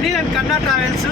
Anil and కన్నా travels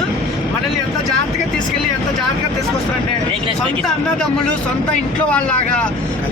మనల్ని ఎంత జాగ్రత్తగా తీసుకెళ్ళి ఎంత జాగ్రత్తగా తీసుకొస్తారంటే సొంత అన్నదమ్ములు, సొంత ఇంట్లో వాళ్ళలాగా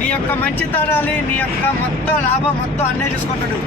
నీ యొక్క మంచితనాన్ని, నీ యొక్క మొత్తం లాభం మొత్తం అన్నే చూసుకుంటాడు.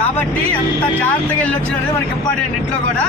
కాబట్టి ఎంత జాగ్రత్తగా వెళ్ళి వచ్చినది మనకి ఇంపార్టెంట్. ఇంట్లో కూడా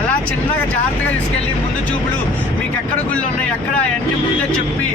ఎలా చిన్నగా జాగ్రత్తగా తీసుకెళ్ళి ముందు చూపులు, మీకు ఎక్కడ గుళ్ళు ఉన్నాయి, ఎక్కడ అన్ని ముందే చెప్పి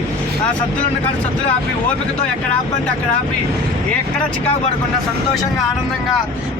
సద్దులు ఉన్న కాదు సద్దులు ఆపి ఓపికతో ఎక్కడ ఆపంటే అక్కడ ఆపి ఎక్కడ చికాకు పడకుండా సంతోషంగా ఆనందంగా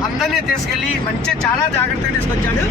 అందరినీ తీసుకెళ్ళి మంచిగా చాలా జాగ్రత్తగా తీసుకొచ్చాడు.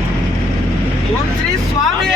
ఓం శ్రీ స్వామి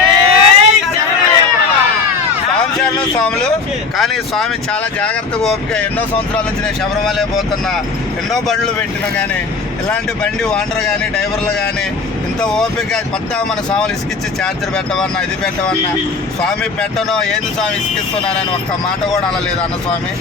స్వాములు. కానీ స్వామి చాలా జాగ్రత్తగా ఓపిక. ఎన్నో సంవత్సరాల నుంచి నేను శబరిమలే పోతున్నా, ఎన్నో బండ్లు పెట్టినా కానీ ఇలాంటి బండి ఓనర్ కానీ డ్రైవర్లు కానీ ఇంత ఓపిక కొత్తగా మన స్వాములు ఇసుకిచ్చి ఛార్జర్ పెట్టవన్నా, ఇది పెట్టవన్నా, స్వామి పెట్టనో ఏంది స్వామి ఇసుకిస్తున్నానని ఒక్క మాట కూడా అనలేదు అన్న స్వామి.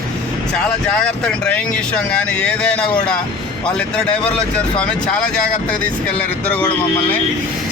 చాలా జాగ్రత్తగా డ్రైవింగ్ విషయం కానీ ఏదైనా కూడా వాళ్ళిద్దరు డ్రైవర్లు వచ్చారు స్వామి, చాలా జాగ్రత్తగా తీసుకెళ్లారు. ఇద్దరు కూడా మమ్మల్ని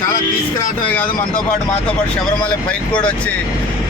చాలా తీసుకురావటమే కాదు, మాతో పాటు శబరిమల పైకి కూడా వచ్చి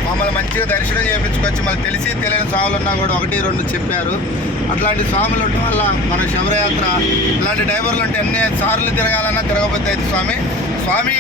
మమ్మల్ని మంచిగా దర్శనం చేయించుకొచ్చి మళ్ళీ తెలిసి తెలియని స్వాములు ఉన్నా కూడా 1-2 చెప్పారు. అట్లాంటి స్వాములు ఉండటం వల్ల మన శబరయాత్ర ఇలాంటి డ్రైవర్లు ఉంటే ఎన్ని సార్లు తిరగాలన్నా తిరగబోద్ది అయితే స్వామి. స్వామి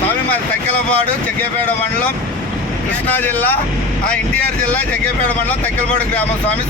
స్వామి మాది తక్కెలపాడు, జగ్గేపేట మండలం, కృష్ణా జిల్లా, ఎన్టీఆర్ జిల్లా, జగ్గేపేట మండలం, తక్కెలపాడు గ్రామం. స్వామి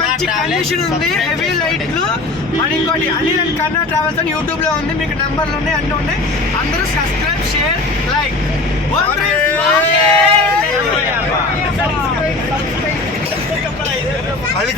మంచి కండిషన్ ఉంది, హెవీ లైట్లు. మరి ఇంకోటి అనిల్ అండ్ కన్నా ట్రావెల్స్ అని యూట్యూబ్ లో ఉంది, మీకు నెంబర్లు ఉన్నాయి, అన్నీ ఉన్నాయి. అందరూ సబ్స్క్రైబ్, షేర్, లైక్.